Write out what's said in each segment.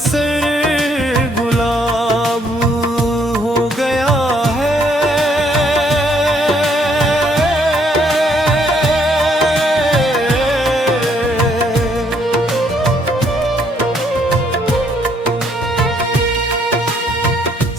असर गुलाब हो गया है।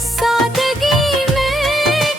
सादगी में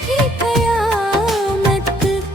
भी कयामत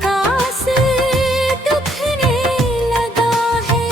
का असर दिखने लगा है।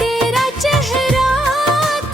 तेरा चेहरा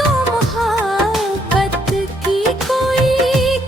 तो मोहब्बत की कोई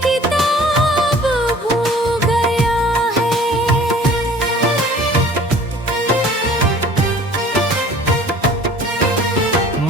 किताब हो गया है।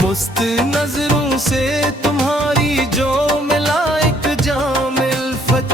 मुस्त नजरों से तुम्हारी जो मिला एक जाम उल्फत,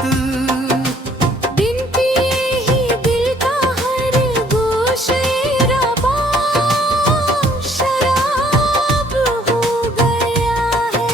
बिन पिए ही दिल का हर गोशे रबा शराब हो गया है।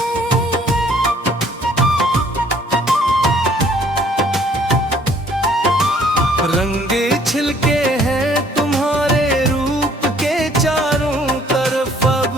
रंगे छिलके हैं तुम्हारे रूप के चारों तरफ। अब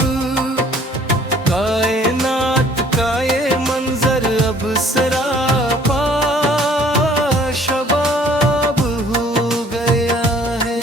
कायनात का ये मंजर अब सरापा शबाब हो गया है।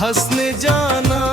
हंसने जाना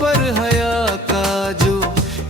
पर हया का जो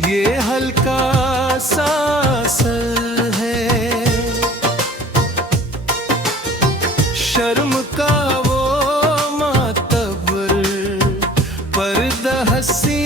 ये हल्का सा असर है। शर्म का वो मातबर पर्दा हंसी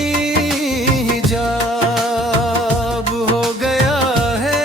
हिजाब हो गया है।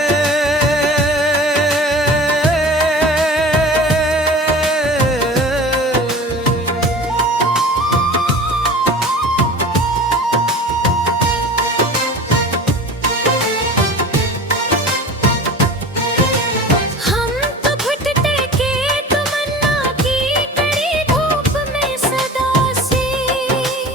हम तो घुटते के तमन्ना की कड़ी धूप में सदा से।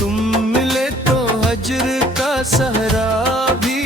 तुम मिले तो हजर का सहरा भी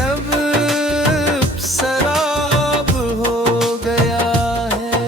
अब शराब हो गया है।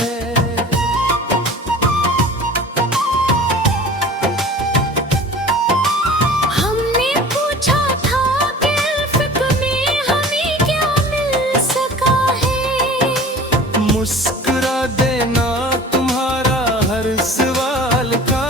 हमने पूछा था कि इल्फ़ में हमें क्या मिल सका है। मुस्कुरा देना तुम्हारा हर सवाल का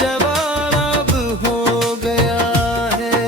जवाब हो गया है।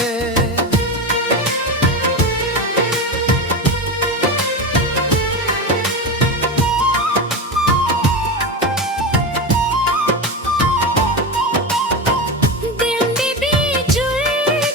दिल में बेजुर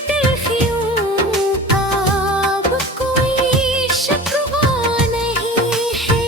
तिल्खियों का अब कोई शिकवा नहीं है।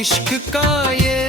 इश्क का ये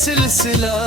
सिलसिला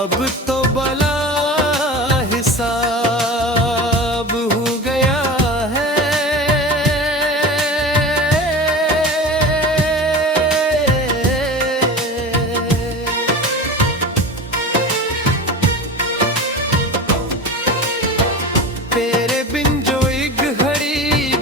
अब तो बला हिसाब हो गया है। तेरे बिन जो एक घड़ी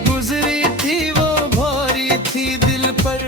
गुजरी थी वो भारी थी दिल पर।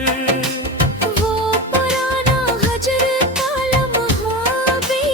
वो पुराना हजर का लम्हा भी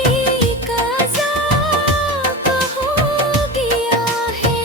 क़ज़ा हो गया है।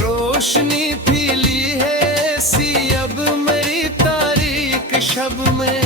रोशनी फीली है सी अब मेरी तारीख शब में।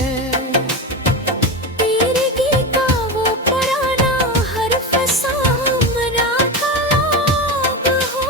तेरगी का वो पुराना हर्फ सामना ख़राब हो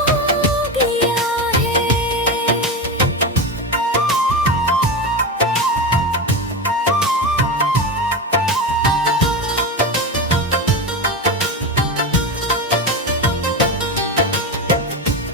गया है।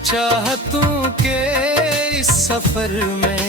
चाहतों के इस सफर में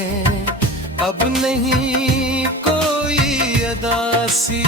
अब नहीं कोई अदासी।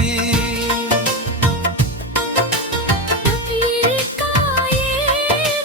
तकदीर का ये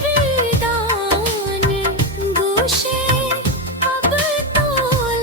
विदान गोशे अब तो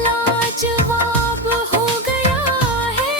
लाजवाब हो गया है।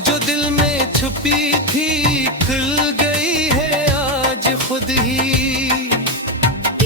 जो दिल में छुपी थी खुल गई है आज खुद ही।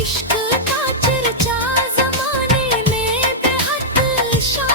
इश्क का चर्चा जमाने में बेहद शादाब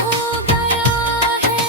हो गया है।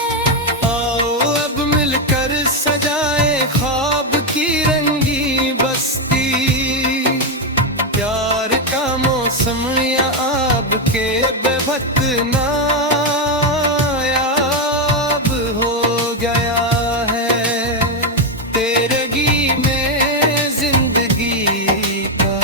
आओ अब मिलकर सजाए ख्वाब की रंगी बस्ती, प्यार का मौसम या आब के बेबत नायाब हो गया है। तेरगी में जिंदगी का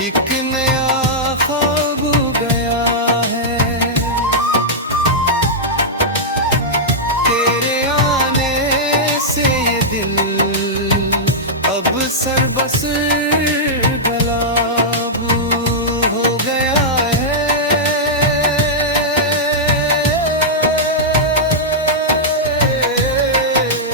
एक नया ख्वाब हो गया है। तेरे आने से ये दिल अब सरबसर गुलाब हो गया है।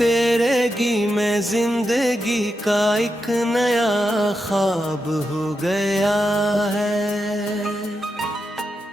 तेरेगी में जिंदगी का एक नया ख्वाब हो गया है।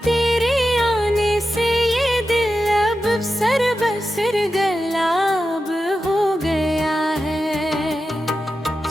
तेरे आने से ये दिल अब सरबसर गुलाब हो गया है।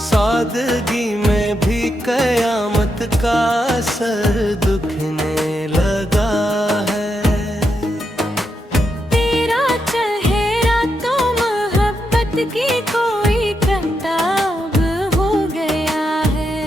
सादगी में भी कयामत का असर दुखने लगा है। तेरा चेहरा तो मोहब्बत की कोई किताब हो गया है।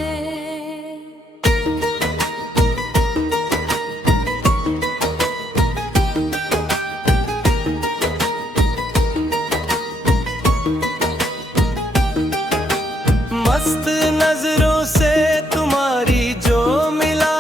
मस्त नजरों से तुम्हारी जो मिला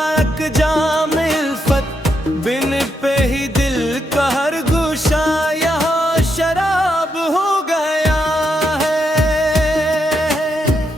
जाम इल्फत, बिन पे ही दिल का हर गुशा यहाँ शराब हो गया है।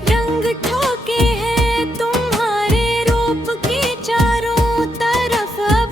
रंग ठोके हैं तुम्हारे रूप के चारों तरफ, अब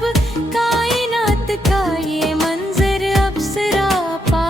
कायनात का ये मंजर अब सरापा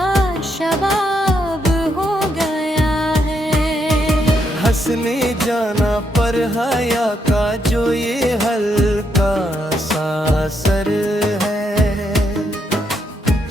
शबाब हो गया है। हंसने जाना पर हया का जो ये हल्का सा असर है।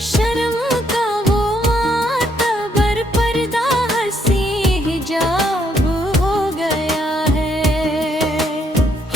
शर्म का वो मातबर पर्दा हंसी हिजाब हो गया है।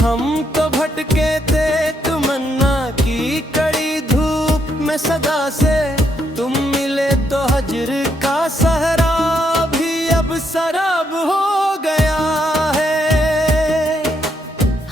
हम तो भटके थे तमन्ना की कड़ी धूप में सदा से, तुम मिले तो हजर का सहरा भी अब शराब हो गया है।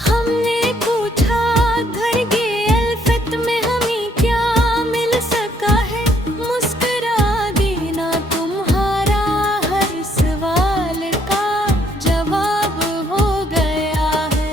हमने पूछा घर के अल्फत में हमें क्या मिल सका है, मुस्कुरा देना तुम्हारा हर सवाल का जवाब हो गया है।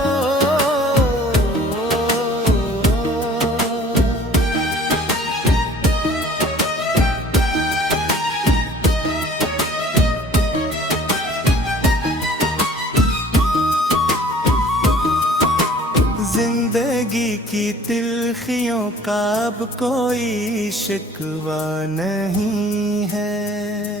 जिंदगी की तिल्खियों का अब कोई शिकवा नहीं है।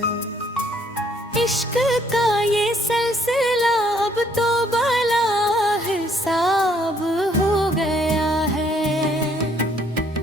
इश्क का ये सिलसिला अब तो बला हिसाब हो गया है।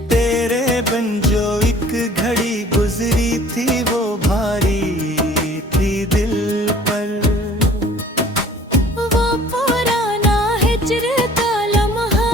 तेरे बिन जो एक घड़ी गुजरी थी वो भारी थी दिल पर। वो पुराना हिज्र का लम्हा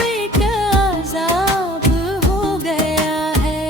बेकाज़ाब हो गया है।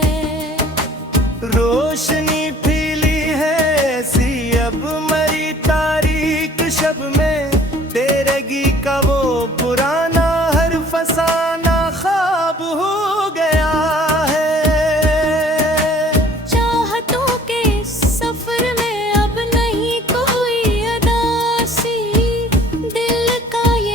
रोशनी फीली है ऐसी अब मरी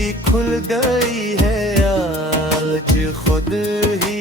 भी खुल गई है आज खुद ही।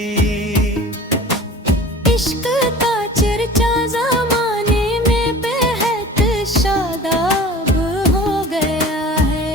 इश्क का चर्चा जमाने में बेहद शादाब हो गया है।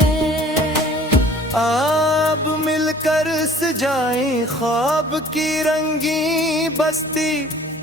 अब मिलकर सजाएं ख्वाब की रंगी बस्ती,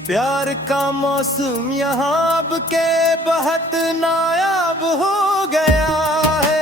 प्यार का मौसम यहाँ अब के बहुत नायाब हो गया है।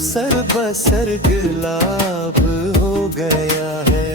सर बसर गुलाब हो गया है।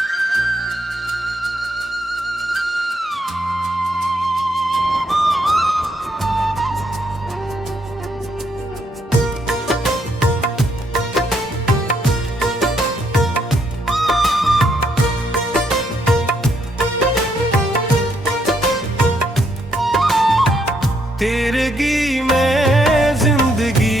तेरगी में जिंदगी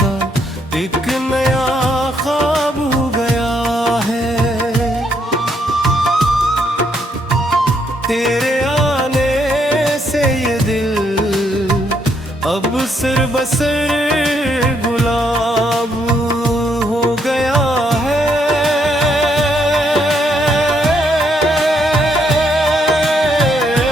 का एक नया ख्वाब हो गया है। तेरे आने से ये दिल अब सिर बसर गुलाब हो गया है।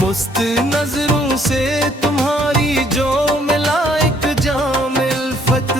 मुस्त नजरों से तुम्हारी जो मिला एक जाम उल्फत,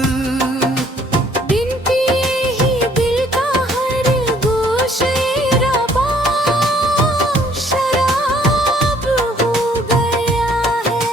बिन पिए ही दिल का हर गोशे रबा शराब हो गया है।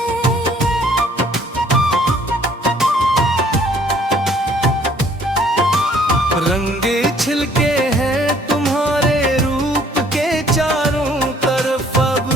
रंगे छिलके हैं तुम्हारे रूप के चारों तरफ, अब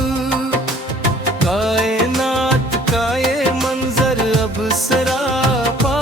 कायनात का ये मंजर अब सरापा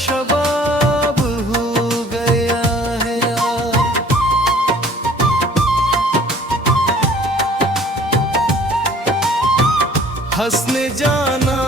शबाब हो गया है। हंसने जाना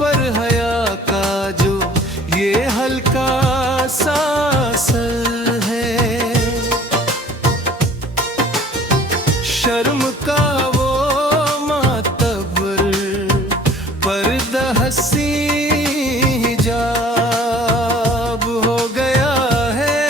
पर हया का जो ये हल्का सा असर है, शर्म का वो मातबर पर्दा हंसी हिजाब हो गया है।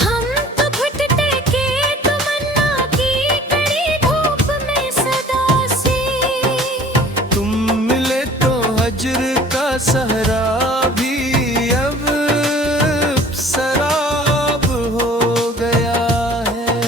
हम तो भटके के तमन्ना की कड़ी धूप में सदा से, तुम मिले तो हजर का सहरा भी अब शराब हो गया है।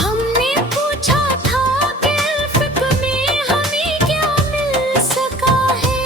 हमने पूछा था कि इल्फक में हमें क्या मिल सका है।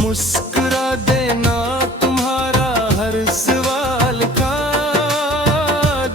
मुस्कुरा देना तुम्हारा हर सवाल का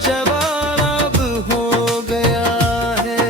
जवाब हो गया है।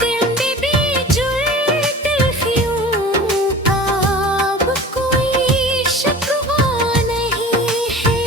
दिल में बेजुर तिल्फियों का अब कोई शिकवा नहीं है।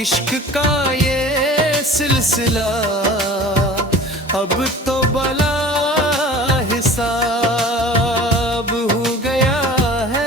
इश्क का ये सिलसिला अब तो बला हिसाब हो गया है।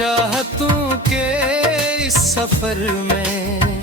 चाहतों के इस सफर में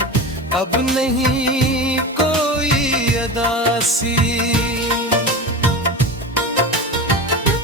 अब नहीं कोई अदासी।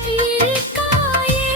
पीर का ये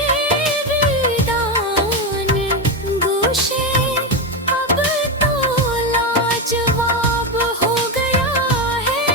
विदान गोशे अब तो लाजवाब हो गया है।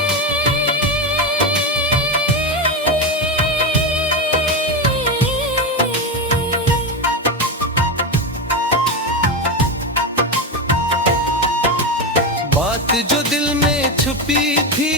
बात जो दिल में छुपी थी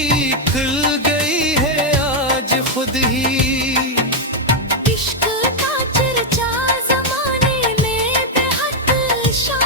खुल गई है आज खुद ही। इश्क का चर्चा ज़माने में बेहद शादाब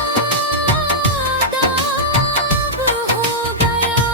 हो गया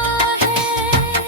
है।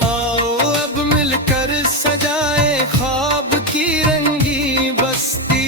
आओ अब मिलकर सजाए ख्वाब की रंगी बस्ती।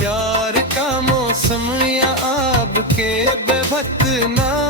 प्यार का मौसम या आब के बेबत नायाब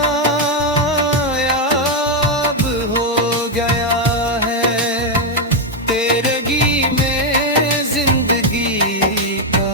हो गया है। तेरगी में जिंदगी का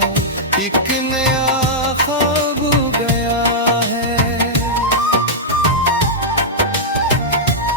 एक नया ख्वाब गया है।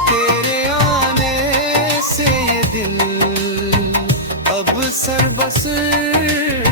तेरे आने से ये दिल अब सरबसर